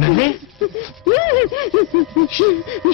నన్నే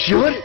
ష్యూర్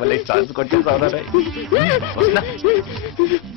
మళ్ళీ ఛాన్స్ కొట్టేసావు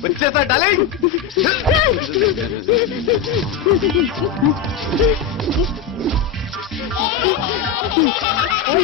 వచ్చేసా డార్లింగ్.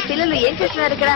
పిల్లలు ఏం చేస్తున్నారు ఇక్కడ?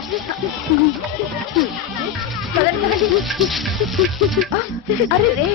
అరే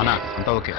అన్నా అంతా ఓకే.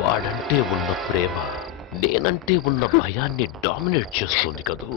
వాడంటే ఉన్న ప్రేమ నేనంటే ఉన్న భయాన్ని డామినేట్ చేస్తుంది కదూ.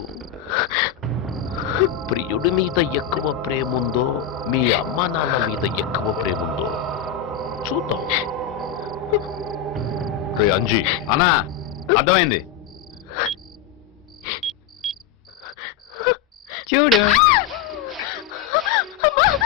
ప్రియుడి మీద ఎక్కువ ప్రేమ ఉందో మీ అమ్మా నాన్న మీద ఎక్కువ ప్రేమ ఉందో చూద్దాం. రే అంజీ. అన్నా అర్థమైంది. చూడు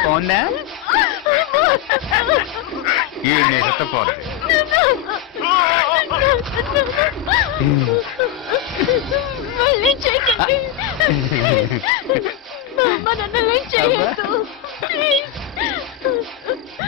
పోందా ఈ పోదు.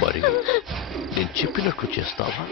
మరి నేను చెప్పినట్లు చేస్తావా?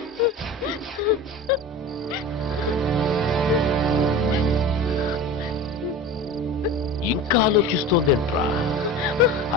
ఇంకా ఆలోచిస్తోందేంట్రా?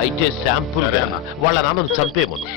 అయితే శాంపుల్ వాళ్ళ నాన్నను చంపేమను.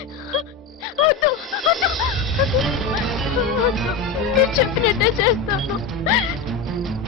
చెప్పినట్టే చేస్తాను.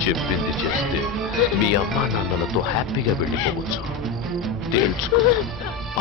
చెప్పింది చేస్తే మీ అమ్మా నాన్నలతో హ్యాపీగా వెళ్ళిపోవచ్చు. తేల్చుకో,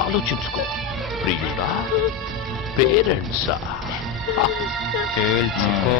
ఆలోచించుకో. ప్రియుడా పేరెంట్సా? తేల్చుకో.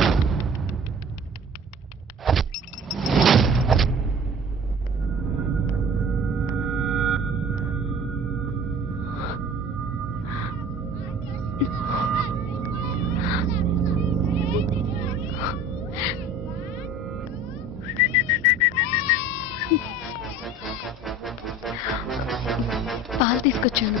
పాలు తీసుకొచ్చాను.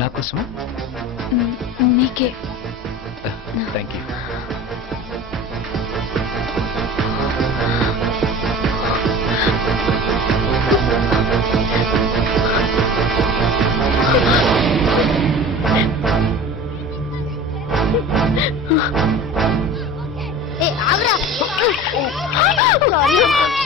నా కోసం? నీకే. Thank you.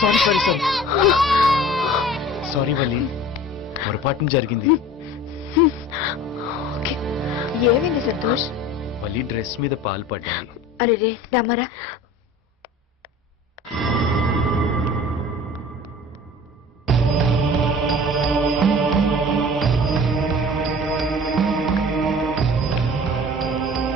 Sorry sorry sorry sorry Valli, పొరపాటు జరిగింది. ఏమైంది సంతోష్? వల్లి డ్రెస్ మీద పాలు పడ్డాయి. అరే రే రమ్మరా.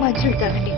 మంచినీళ్ళు తాగండి.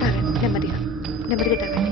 తాగండి నెమ్మదిగా నెమ్మదిగా తాగండి.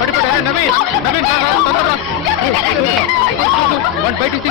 పడిపోయాడు. నవీన్ నవీన్ బయటికి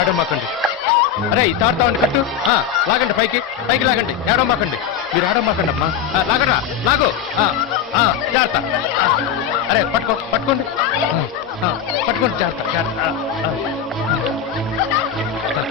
ఏడమ్మాకండి. అరే తాడుతామండి కట్టు. లాగండి పైకి పైకి లాగండి. ఏడమ్మాకండి. మీరు ఏడమ్మాకండి అమ్మా. లాగరా లాగు. జాగ్రత్త. అరే పట్టుకోండి పట్టుకోండి జాగ్రత్త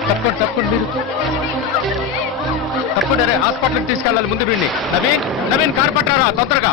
తప్పకుండా మీరు తప్పకుండా అరే హాస్పిటల్కి తీసుకెళ్ళాలి ముందు వీడిని నవీన్ కారు పట్టారా తొందరగా.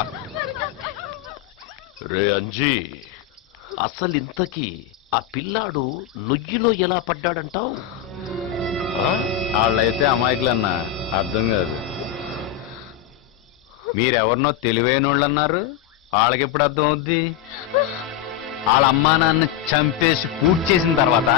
రే అంజీ, అసలు ఇంతకీ ఆ పిల్లాడు నుయ్యిలో ఎలా పడ్డాడంటావు? వాళ్ళైతే అమాయకులన్నా అర్థం కాదు. మీరెవరినో తెలివైన వాళ్ళు అన్నారు, వాళ్ళకి ఎప్పుడు అర్థం అవుద్ది? వాళ్ళ అమ్మా నాన్న చంపేసి పూర్తి చేసిన తర్వాత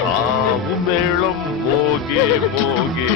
చావు మేళం మోగే మోగే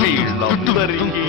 వీళ్ళందరికీ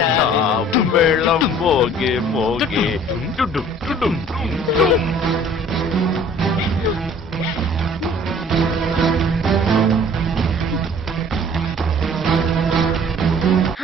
చావు మేళం మోగే మోగే డుడుం డుడుం డుం.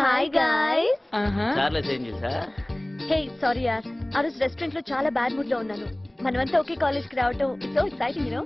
Hi guys. చార్లెస్ ఏం చేసా? హే సారీ యార్, ఆ రోజు రెస్టారెంట్ లో చాలా బ్యాడ్ మూడ్ లో ఉన్నాను. మనమంతా ఒకే కాలేజ్ కి రావటం ఇట్స్ సో ఎక్సైటింగ్ యూనో.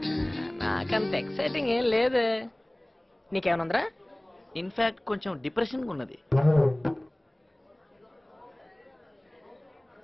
నాకంత ఎక్సైటింగ్ ఏం లేదే. నీకేమనుందిరా? ఇన్ఫాక్ట్ కొంచెం డిప్రెషన్ ఉన్నది.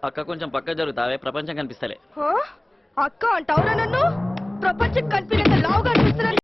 అక్క కొంచెం పక్క జరుగుతావే, ప్రపంచం కనిపిస్తలే. అక్క అంటావురా నన్ను? ప్రపంచం కనిపించేంత లావుగా అనిపిస్తున్నా.